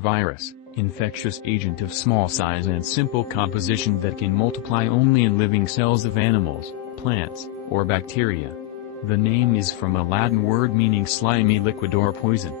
Virus, infectious agent of small size and simple composition that can multiply only in living cells of animals, plants, or bacteria. The name is from a Latin word meaning slimy liquid or poison.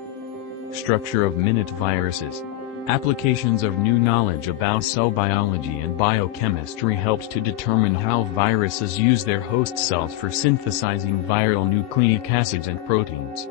Structure of minute viruses. Applications of new knowledge about cell biology and biochemistry helped to determine how viruses use their host cells for synthesizing viral nucleic acids and proteins.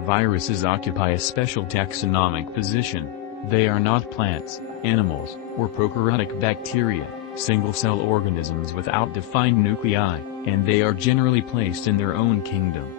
Viruses occupy a special taxonomic position. They are not plants, animals, or prokaryotic bacteria, single-cell organisms without defined nuclei, and they are generally placed in their own kingdom.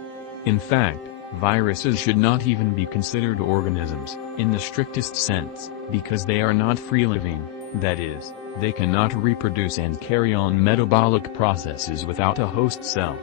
In fact, viruses should not even be considered organisms, in the strictest sense, because they are not free-living, that is, they cannot reproduce and carry on metabolic processes without a host cell.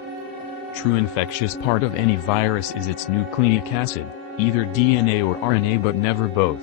True infectious part of any virus is its nucleic acid, either DNA or RNA but never both.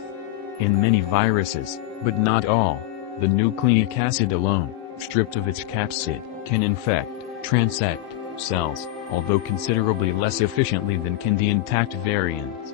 In many viruses, but not all, the nucleic acid alone, stripped of its capsid, can infect, transect, cells, although considerably less efficiently than can the intact variants.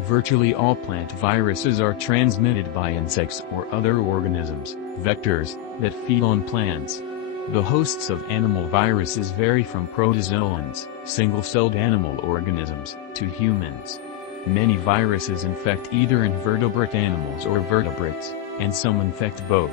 Virtually all plant viruses are transmitted by insects or other organisms, vectors, that feed on plants. The hosts of animal viruses vary from protozoans, single-celled animal organisms, to humans. Many viruses infect either invertebrate animals or vertebrates, and some infect both.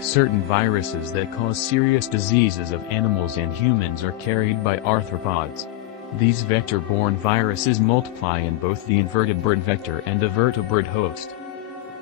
Certain viruses that cause serious diseases of animals and humans are carried by arthropods. These vector-borne viruses multiply in both the invertebrate vector and the vertebrate host.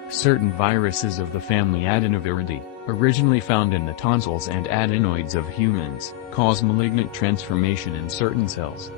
Certain viruses of the family Adenoviridae, originally found in the tonsils and adenoids of humans, cause malignant transformation in certain cells.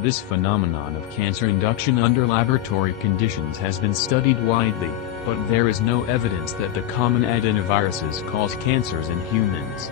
This phenomenon of cancer induction under laboratory conditions has been studied widely, but there is no evidence that the common adenoviruses cause cancers in humans.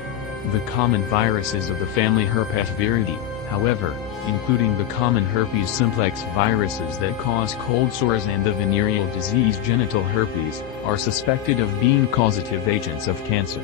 The common viruses of the family Herpesviridae, however, including the common herpes simplex viruses that cause cold sores and the venereal disease genital herpes, are suspected of being causative agents of cancer.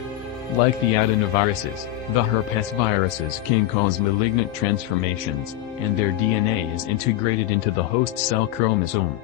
Like the adenoviruses, the herpes viruses can cause malignant transformations, and their DNA is integrated into the host cell chromosome.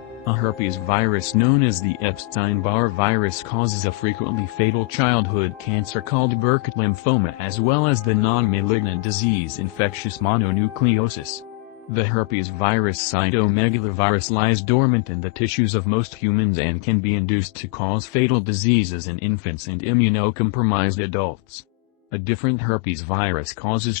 A herpes virus known as the Epstein-Barr virus causes a frequently fatal childhood cancer called Burkitt lymphoma as well as the non-malignant disease infectious mononucleosis. The herpes virus cytomegalovirus lies dormant in the tissues of most humans and can be induced to cause fatal diseases in infants and immunocompromised adults. A different herpes virus causes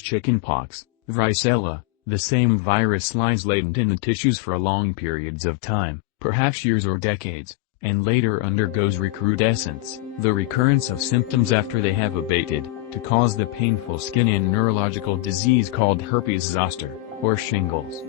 chickenpox, varicella. The same virus lies latent in the tissues for long periods of time, perhaps years or decades, and later undergoes recrudescence, the recurrence of symptoms after they have abated, to cause the painful skin and neurological disease called herpes zoster, or shingles.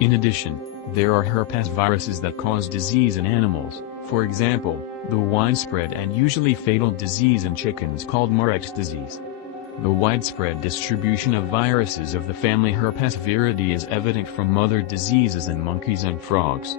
In addition, there are herpes viruses that cause disease in animals, for example, the widespread and usually fatal disease in chickens called Mareks disease. The widespread distribution of viruses of the family Herpesviridae is evident from other diseases in monkeys and frogs.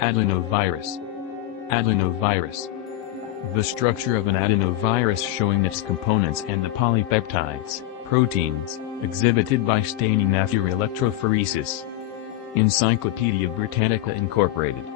Adenovirus. Adenovirus. The structure of an adenovirus showing its components and the polypeptides, proteins, exhibited by staining after electrophoresis. Encyclopedia Britannica Incorporated.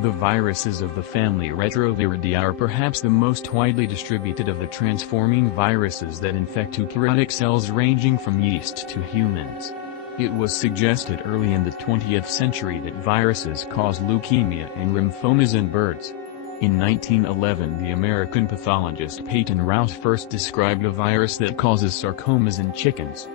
The viruses of the family Retroviridae are perhaps the most widely distributed of the transforming viruses that infect eukaryotic cells ranging from yeast to humans. It was suggested early in the 20th century that viruses cause leukemia and lymphomas in birds. In 1911 the American pathologist Peyton Rout first described a virus that causes sarcomas in chickens.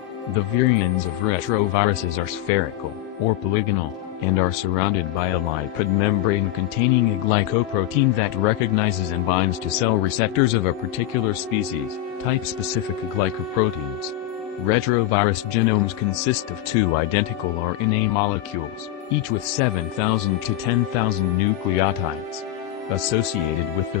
The virions of retroviruses are spherical, or polygonal, and are surrounded by a lipid membrane containing a glycoprotein that recognizes and binds to cell receptors of a particular species, type-specific glycoproteins. Retrovirus genomes consist of two identical RNA molecules, each with 7,000 to 10,000 nucleotides. Associated with the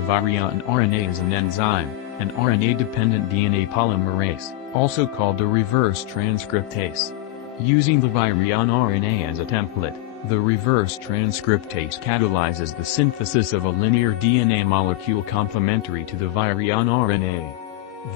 virion RNA is an enzyme, an RNA-dependent DNA polymerase, also called a reverse transcriptase. Using the virion RNA as a template, the reverse transcriptase catalyzes the synthesis of a linear DNA molecule complementary to the virion RNA.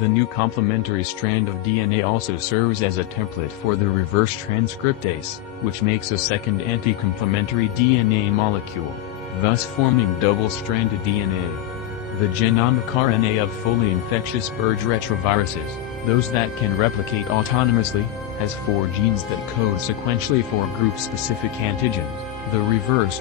The new complementary strand of DNA also serves as a template for the reverse transcriptase, which makes a second anti-complementary DNA molecule. thus forming double-stranded DNA. The genomic RNA of fully infectious bird retroviruses, those that can replicate autonomously, has 4 genes that code sequentially for group-specific antigens, the reverse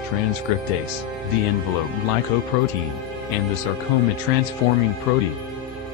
transcriptase, the envelope glycoprotein, and the sarcoma transforming protein.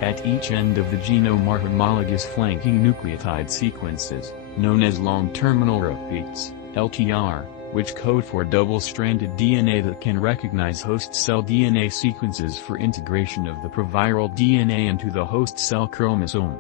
At each end of the genome are homologous flanking nucleotide sequences, known as long terminal repeats, LTR, which code for double-stranded DNA that can recognize host cell DNA sequences for integration of the proviral DNA into the host cell chromosome.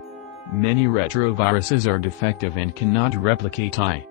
Many retroviruses are defective and cannot replicate I.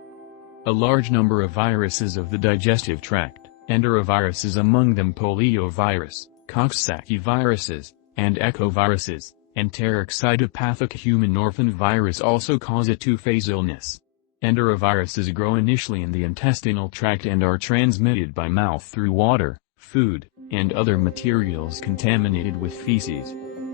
A large number of viruses of the digestive tract, enteroviruses, among them poliovirus, Coxsackie viruses, and echoviruses, enteric cytopathic human orphan virus also cause a two-phase illness. Enteroviruses grow initially in the intestinal tract and are transmitted by mouth through water, food, and other materials contaminated with feces.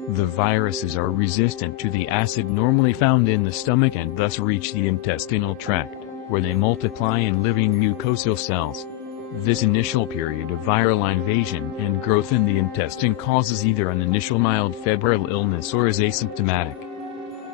The viruses are resistant to the acid normally found in the stomach and thus reach the intestinal tract, where they multiply in living mucosal cells. This initial period of viral invasion and growth in the intestine causes either an initial mild febrile illness or is asymptomatic.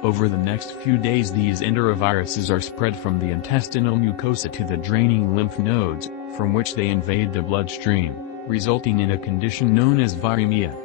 Over the next few days these enteroviruses are spread from the intestinal mucosa to the draining lymph nodes, from which they invade the bloodstream, resulting in a condition known as viremia.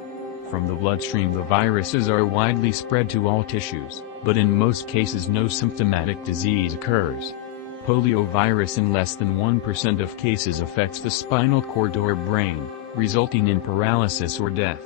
From the bloodstream the viruses are widely spread to all tissues, but in most cases no symptomatic disease occurs. Poliovirus in less than 1% of cases affects the spinal cord or brain, resulting in paralysis or death.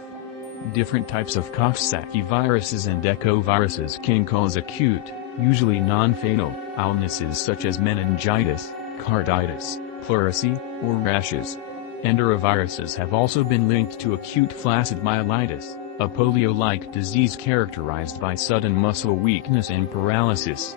Different types of Coxsackie viruses and echoviruses can cause acute, usually non-fatal, illnesses such as meningitis, carditis, pleurisy, or rashes. Enteroviruses have also been linked to acute flaccid myelitis, a polio-like disease characterized by sudden muscle weakness and paralysis.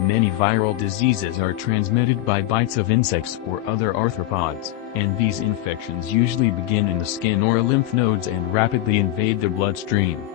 Many viral diseases are transmitted by bites of insects or other arthropods, and these infections usually begin in the skin or lymph nodes and rapidly invade the bloodstream.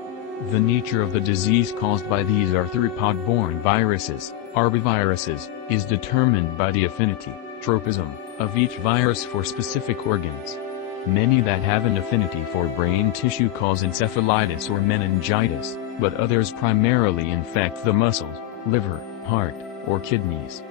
The nature of the disease caused by these arthropod-borne viruses, arboviruses, is determined by the affinity, tropism, of each virus for specific organs. Many that have an affinity for brain tissue cause encephalitis or meningitis, but others primarily infect the muscles, liver, heart, or kidneys.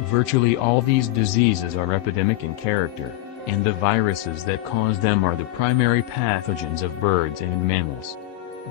Virtually all these diseases are epidemic in character, and the viruses that cause them are the primary pathogens of birds and mammals.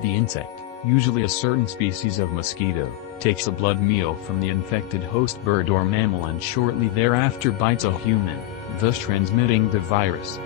The insect, usually a certain species of mosquito, takes a blood meal from the infected host bird or mammal and shortly thereafter bites a human, thus transmitting the virus.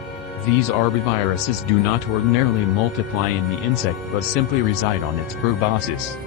These arboviruses do not ordinarily multiply in the insect but simply reside on its proboscis.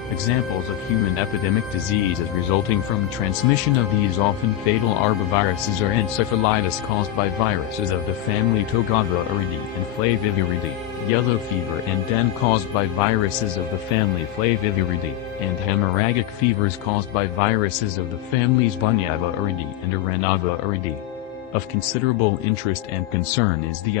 Examples of human epidemic diseases resulting from transmission of these often fatal arboviruses are encephalitis caused by viruses of the family Togaviridae and Flaviviridae, yellow fever and den caused by viruses of the family Flaviviridae, and hemorrhagic fevers caused by viruses of the families Bunyaviridae and Arenavirinae. Of considerable interest and concern is the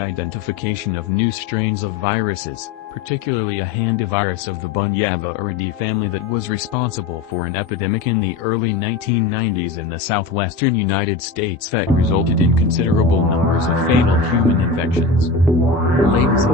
identification of new strains of viruses, particularly a hantavirus of the Bunyaviridae family that was responsible for an epidemic in the early 1990s in the southwestern United States that resulted in considerable numbers of fatal human infections. Latency.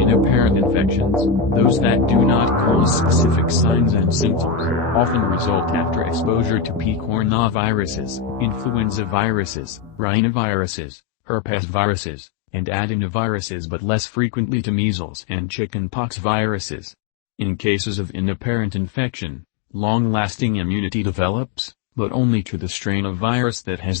Inapparent infections, those that do not cause specific signs and symptoms, often result after exposure to picornaviruses, influenza viruses, rhinoviruses, herpes viruses, and adenoviruses, but less frequently to measles and chickenpox viruses. In cases of inapparent infection, long-lasting immunity develops, but only to the strain of virus that has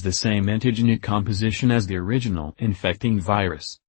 the same antigenic composition as the original infecting virus.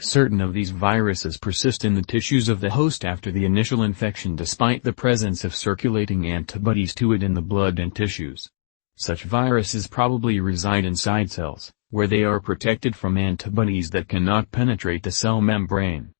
Certain of these viruses persist in the tissues of the host after the initial infection despite the presence of circulating antibodies to it in the blood and tissues. Such viruses probably reside inside cells, where they are protected from antibodies that cannot penetrate the cell membrane.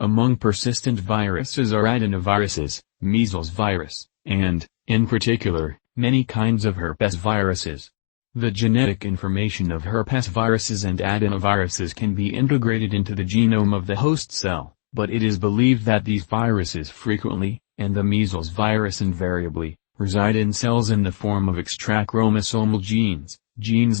Among persistent viruses are adenoviruses, measles virus, and, in particular, many kinds of herpes viruses. The genetic information of herpes viruses and adenoviruses can be integrated into the genome of the host cell, but it is believed that these viruses frequently, and the measles virus invariably, reside in cells in the form of extrachromosomal genes, genes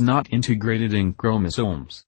not integrated in chromosomes.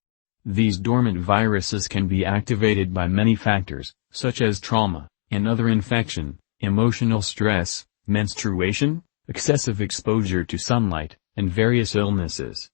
These dormant viruses can be activated by many factors, such as trauma, another infection, emotional stress, menstruation, excessive exposure to sunlight, and various illnesses.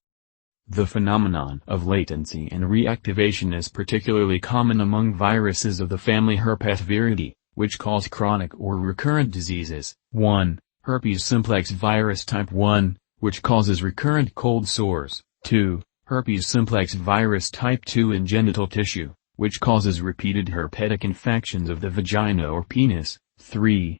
The phenomenon of latency and reactivation is particularly common among viruses of the family Herpesviridae, which cause chronic or recurrent diseases. 1. Herpes simplex virus type 1, which causes recurrent cold sores. 2. Herpes simplex virus type 2 in genital tissue, which causes repeated herpetic infections of the vagina or penis. 3.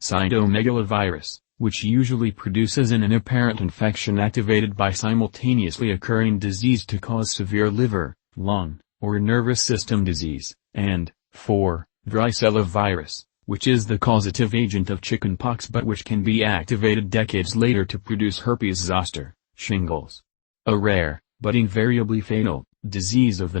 Cytomegalovirus, which usually produces an inapparent infection activated by simultaneously occurring disease to cause severe liver, lung, or nervous system disease. And 4. Varicella-virus, which is the causative agent of chickenpox but which can be activated decades later to produce herpes zoster, shingles. A rare, but invariably fatal, disease of the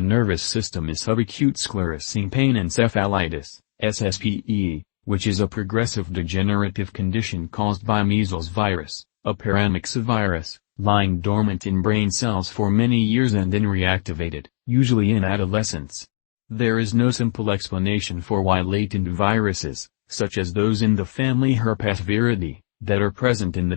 nervous system is subacute sclerosing pain encephalitis, SSPE, which is a progressive degenerative condition caused by measles virus, a paramyxovirus, lying dormant in brain cells for many years and then reactivated, usually in adolescence. There is no simple explanation for why latent viruses, such as those in the family Herpesviridae, that are present in the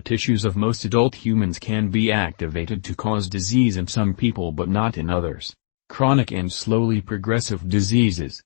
tissues of most adult humans can be activated to cause disease in some people but not in others. Chronic and slowly progressive diseases.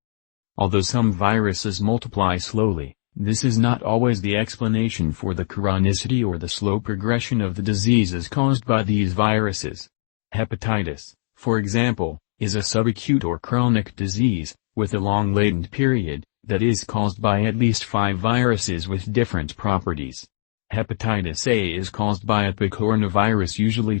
Although some viruses multiply slowly, this is not always the explanation for the chronicity or the slow progression of the diseases caused by these viruses. Hepatitis, for example, is a subacute or chronic disease, with a long latent period, that is caused by at least 5 viruses with different properties. Hepatitis A is caused by a picornavirus usually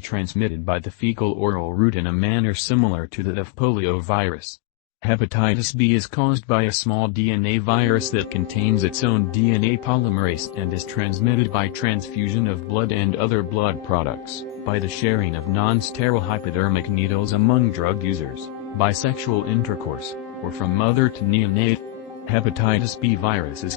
transmitted by the fecal-oral route in a manner similar to that of poliovirus. Hepatitis B is caused by a small DNA virus that contains its own DNA polymerase and is transmitted by transfusion of blood and other blood products, by the sharing of non-sterile hypodermic needles among drug users, by sexual intercourse, or from mother to neonate. Hepatitis B virus is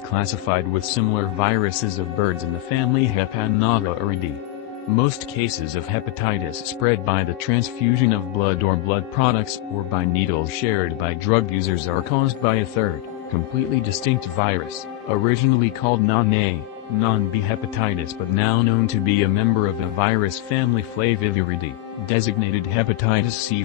classified with similar viruses of birds in the family Hepanavirinae. Most cases of hepatitis spread by the transfusion of blood or blood products or by needles shared by drug users are caused by a third, completely distinct virus, originally called non-A, non-B hepatitis but now known to be a member of the virus family Flaviviridae, designated hepatitis C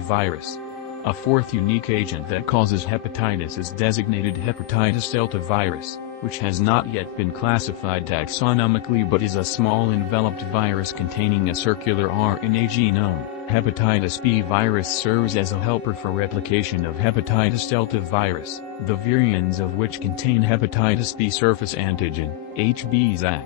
virus. A fourth unique agent that causes hepatitis is designated hepatitis delta virus, which has not yet been classified taxonomically but is a small enveloped virus containing a circular RNA genome. Hepatitis B virus serves as a helper for replication of hepatitis delta virus, the virions of which contain hepatitis B surface antigen, HB-ZAG.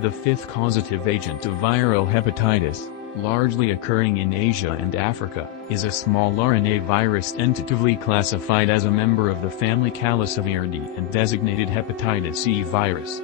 The fifth causative agent of viral hepatitis, largely occurring in Asia and Africa, is a small RNA virus tentatively classified as a member of the family Calliciviridae and designated hepatitis C virus.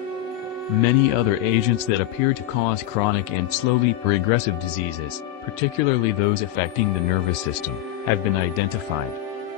Many other agents that appear to cause chronic and slowly progressive diseases, particularly those affecting the nervous system, have been identified.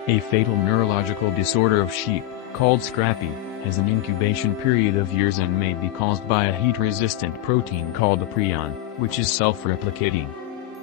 A fatal neurological disorder of sheep, called scrapie, has an incubation period of years and may be caused by a heat-resistant protein called a prion, which is self-replicating.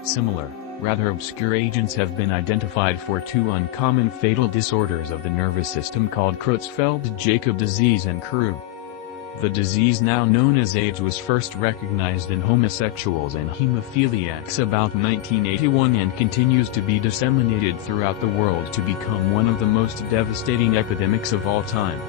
Similar, rather obscure agents have been identified for 2 uncommon fatal disorders of the nervous system called Creutzfeldt-Jakob disease and CRU. The disease now known as AIDS was first recognized in homosexuals and hemophiliacs about 1981 and continues to be disseminated throughout the world to become one of the most devastating epidemics of all time.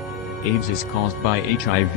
AIDS is caused by HIV,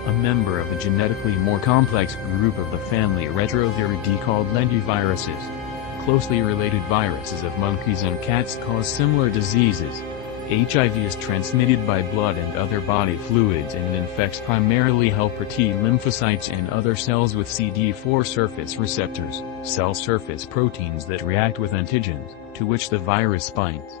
a member of a genetically more complex group of the family Retroviridae called lentiviruses. Closely related viruses of monkeys and cats cause similar diseases. HIV is transmitted by blood and other body fluids and infects primarily helper T lymphocytes and other cells with CD4 surface receptors, cell surface proteins that react with antigens, to which the virus binds.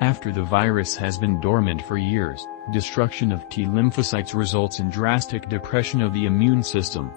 After the virus has been dormant for years, destruction of T lymphocytes results in drastic depression of the immune system.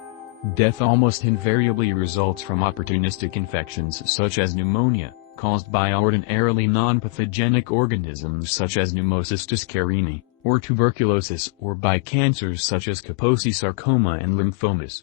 Death almost invariably results from opportunistic infections such as pneumonia, caused by ordinarily non-pathogenic organisms such as Pneumocystis carinii, or tuberculosis, or by cancers such as Kaposi sarcoma and lymphomas.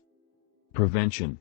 Prevention.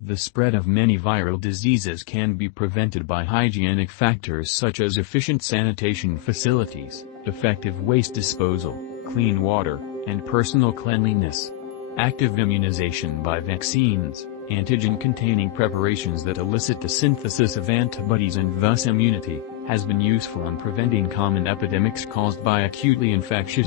The spread of many viral diseases can be prevented by hygienic factors such as efficient sanitation facilities, effective waste disposal, clean water, and personal cleanliness. Active immunization by vaccines, antigen-containing preparations that elicit the synthesis of antibodies and thus immunity, has been useful in preventing common epidemics caused by acutely infectious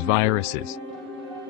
viruses.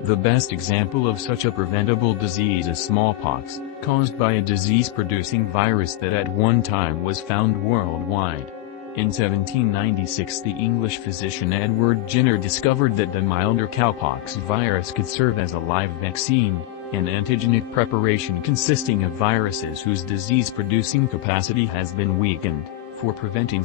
The best example of such a preventable disease is smallpox, caused by a disease-producing virus that at one time was found worldwide. In 1796 the English physician Edward Jenner discovered that the milder cowpox virus could serve as a live vaccine, an antigenic preparation consisting of viruses whose disease-producing capacity has been weakened. For preventing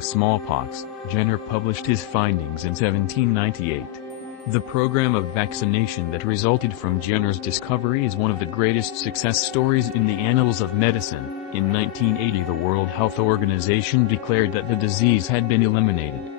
smallpox, Jenner published his findings in 1798. The program of vaccination that resulted from Jenner's discovery is one of the greatest success stories in the annals of medicine. In 1980 the World Health Organization declared that the disease had been eliminated.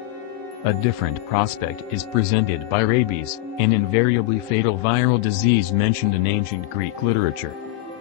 A different prospect is presented by rabies, an invariably fatal viral disease mentioned in ancient Greek literature.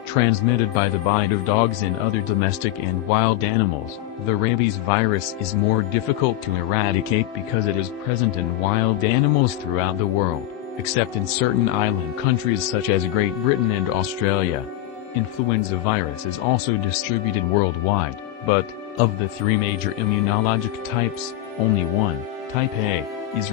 Transmitted by the bite of dogs and other domestic and wild animals, the rabies virus is more difficult to eradicate because it is present in wild animals throughout the world, except in certain island countries such as Great Britain and Australia. Influenza virus is also distributed worldwide, but, of the three major immunologic types, only one, type A, is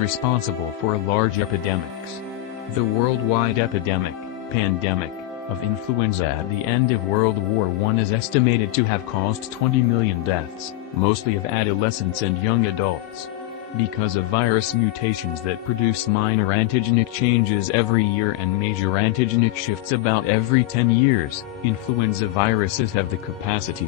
responsible for large epidemics. The worldwide pandemic, of influenza at the end of World War I is estimated to have caused 20 million deaths, mostly of adolescents and young adults. Because of virus mutations that produce minor antigenic changes every year and major antigenic shifts about every 10 years, influenza viruses have the capacity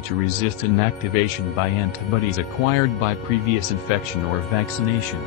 to resist inactivation by antibodies acquired by previous infection or vaccination.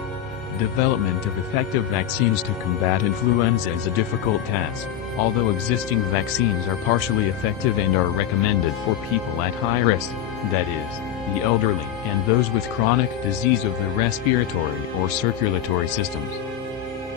Development of effective vaccines to combat influenza is a difficult task. Although existing vaccines are partially effective and are recommended for people at high risk, that is, the elderly and those with chronic disease of the respiratory or circulatory systems.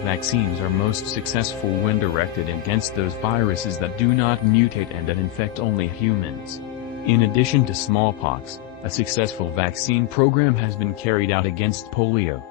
Vaccines are most successful when directed against those viruses that do not mutate and that infect only humans. In addition to smallpox, a successful vaccine program has been carried out against polio.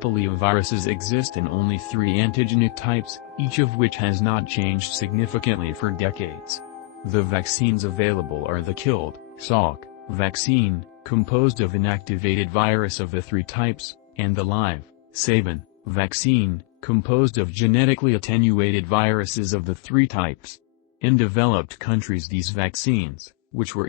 Polioviruses exist in only 3 antigenic types, each of which has not changed significantly for decades. The vaccines available are the killed, Salk, vaccine, composed of inactivated virus of the 3 types, and the live, Sabin, vaccine, composed of genetically attenuated viruses of the 3 types. In developed countries these vaccines, which were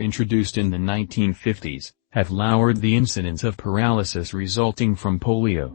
introduced in the 1950s, have lowered the incidence of paralysis resulting from polio.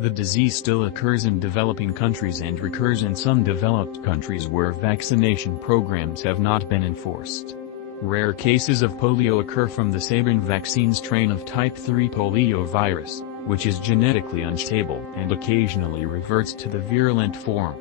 The disease still occurs in developing countries and recurs in some developed countries where vaccination programs have not been enforced. Rare cases of polio occur from the Sabin vaccine strain of type 3 poliovirus, which is genetically unstable and occasionally reverts to the virulent form.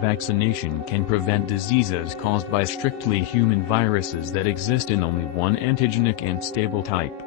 Vaccination can prevent diseases caused by strictly human viruses that exist in only one antigenic and stable type.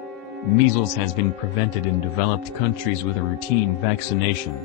Measles has been prevented in developed countries with a routine vaccination.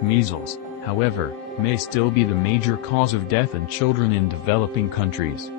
Measles, however, may still be the major cause of death in children in developing countries.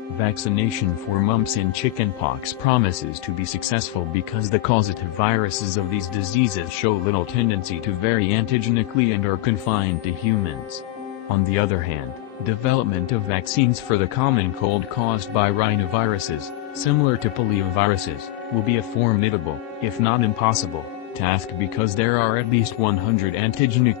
Vaccination for mumps and chickenpox promises to be successful because the causative viruses of these diseases show little tendency to vary antigenically and are confined to humans. On the other hand, development of vaccines for the common cold caused by rhinoviruses, similar to polioviruses, will be a formidable, if not impossible, task because there are at least 100 antigenic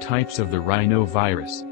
types of the rhinovirus.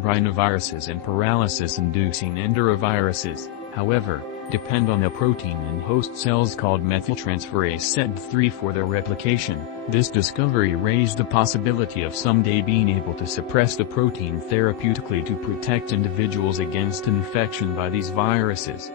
Rhinoviruses and paralysis-inducing enteroviruses, however, depend on a protein in host cells called methyltransferase SED3 for their replication. This discovery raised the possibility of someday being able to suppress the protein therapeutically to protect individuals against infection by these viruses.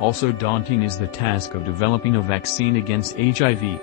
Also daunting is the task of developing a vaccine against HIV.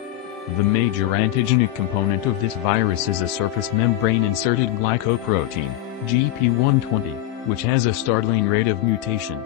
The major antigenic component of this virus is a surface membrane-inserted glycoprotein, GP120, which has a startling rate of mutation.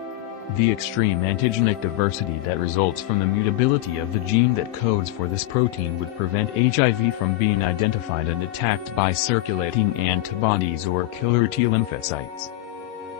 The extreme antigenic diversity that results from the mutability of the gene that codes for this protein would prevent HIV from being identified and attacked by circulating antibodies or killer T lymphocytes.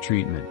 Treatment.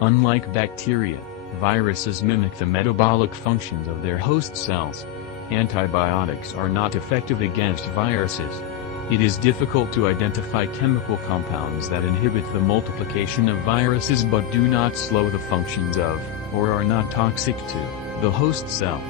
Unlike bacteria, Viruses mimic the metabolic functions of their host cells. Antibiotics are not effective against viruses. It is difficult to identify chemical compounds that inhibit the multiplication of viruses but do not slow the functions of, or are not toxic to, the host cell.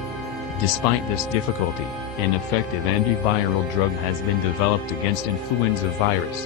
Despite this difficulty, an effective antiviral drug has been developed against influenza virus.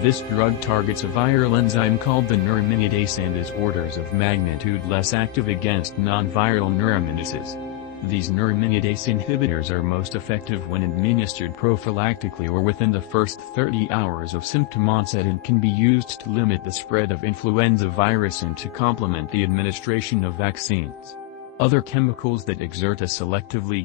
This drug targets a viral enzyme called the neuraminidase and is orders of magnitude less active against non-viral neuraminases. These neuraminidase inhibitors are most effective when administered prophylactically or within the first 30 hours of symptom onset and can be used to limit the spread of influenza virus and to complement the administration of vaccines. Other chemicals that exert a selectively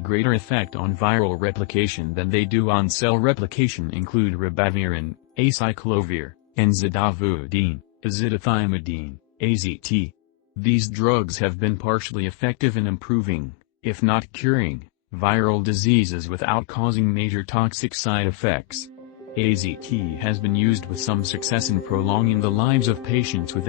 greater effect on viral replication than they do on cell replication include ribavirin, acyclovir, enzidavudine, azithromycin, AZT. These drugs have been partially effective in improving, if not curing, viral diseases without causing major toxic side effects. AZT has been used with some success in prolonging the lives of patients with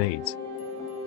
AIDS.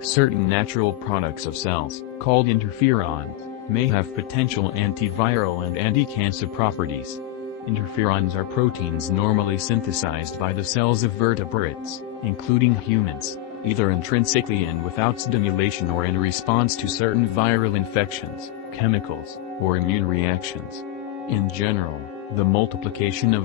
Certain natural products of cells, called interferons, may have potential antiviral and anti-cancer properties. Interferons are proteins normally synthesized by the cells of vertebrates, including humans, either intrinsically and without stimulation or in response to certain viral infections, chemicals, or immune reactions. In general, the multiplication of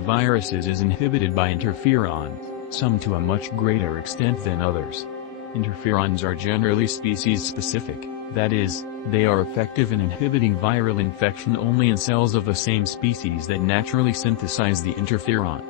viruses is inhibited by interferons, some to a much greater extent than others. Interferons are generally species-specific, that is, they are effective in inhibiting viral infection only in cells of the same species that naturally synthesize the interferon.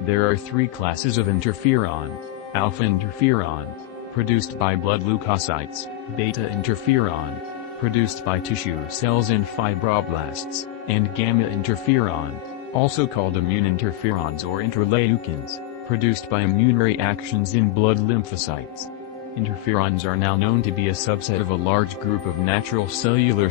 There are three classes of interferons: alpha interferons, produced by blood leukocytes, beta interferons, produced by tissue cells and fibroblasts, and gamma interferons, also called immune interferons or interleukins, produced by immune reactions in blood lymphocytes. Interferons are now known to be a subset of a large group of natural cellular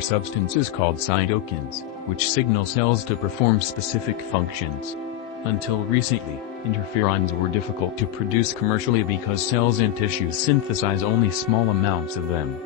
substances called cytokines, which signal cells to perform specific functions. Until recently, interferons were difficult to produce commercially because cells and tissues synthesize only small amounts of them.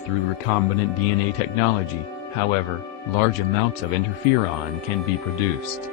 Through recombinant DNA technology, however, large amounts of interferon can be produced.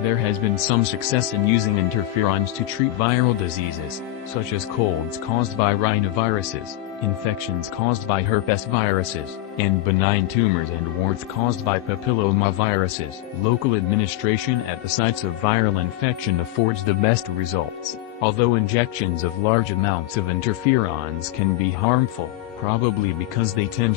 There has been some success in using interferons to treat viral diseases, such as colds caused by rhinoviruses, infections caused by herpesviruses, and benign tumors and warts caused by papillomaviruses. Local administration at the sites of viral infection affords the best results, although injections of large amounts of interferons can be harmful, probably because they tend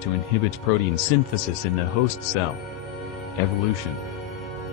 to inhibit protein synthesis in the host cell. Evolution.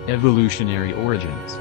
Evolutionary origins.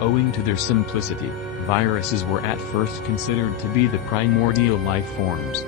Owing to their simplicity, viruses were at first considered to be the primordial life forms.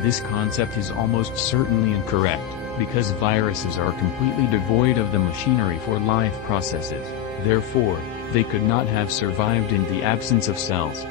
This concept is almost certainly incorrect, because viruses are completely devoid of the machinery for life processes, therefore, they could not have survived in the absence of cells.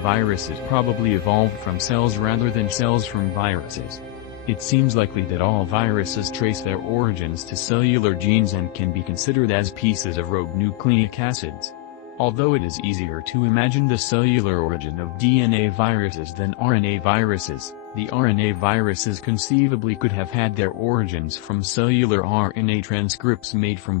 Viruses probably evolved from cells rather than cells from viruses. It seems likely that all viruses trace their origins to cellular genes and can be considered as pieces of rogue nucleic acids. Although it is easier to imagine the cellular origin of DNA viruses than RNA viruses, the RNA viruses conceivably could have had their origins from cellular RNA transcripts made from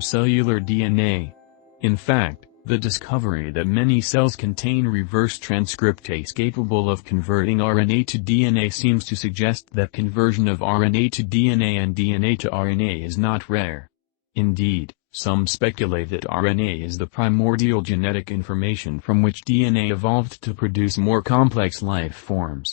cellular DNA. In fact, the discovery that many cells contain reverse transcriptase capable of converting RNA to DNA seems to suggest that conversion of RNA to DNA and DNA to RNA is not rare. Indeed, some speculate that RNA is the primordial genetic information from which DNA evolved to produce more complex life forms.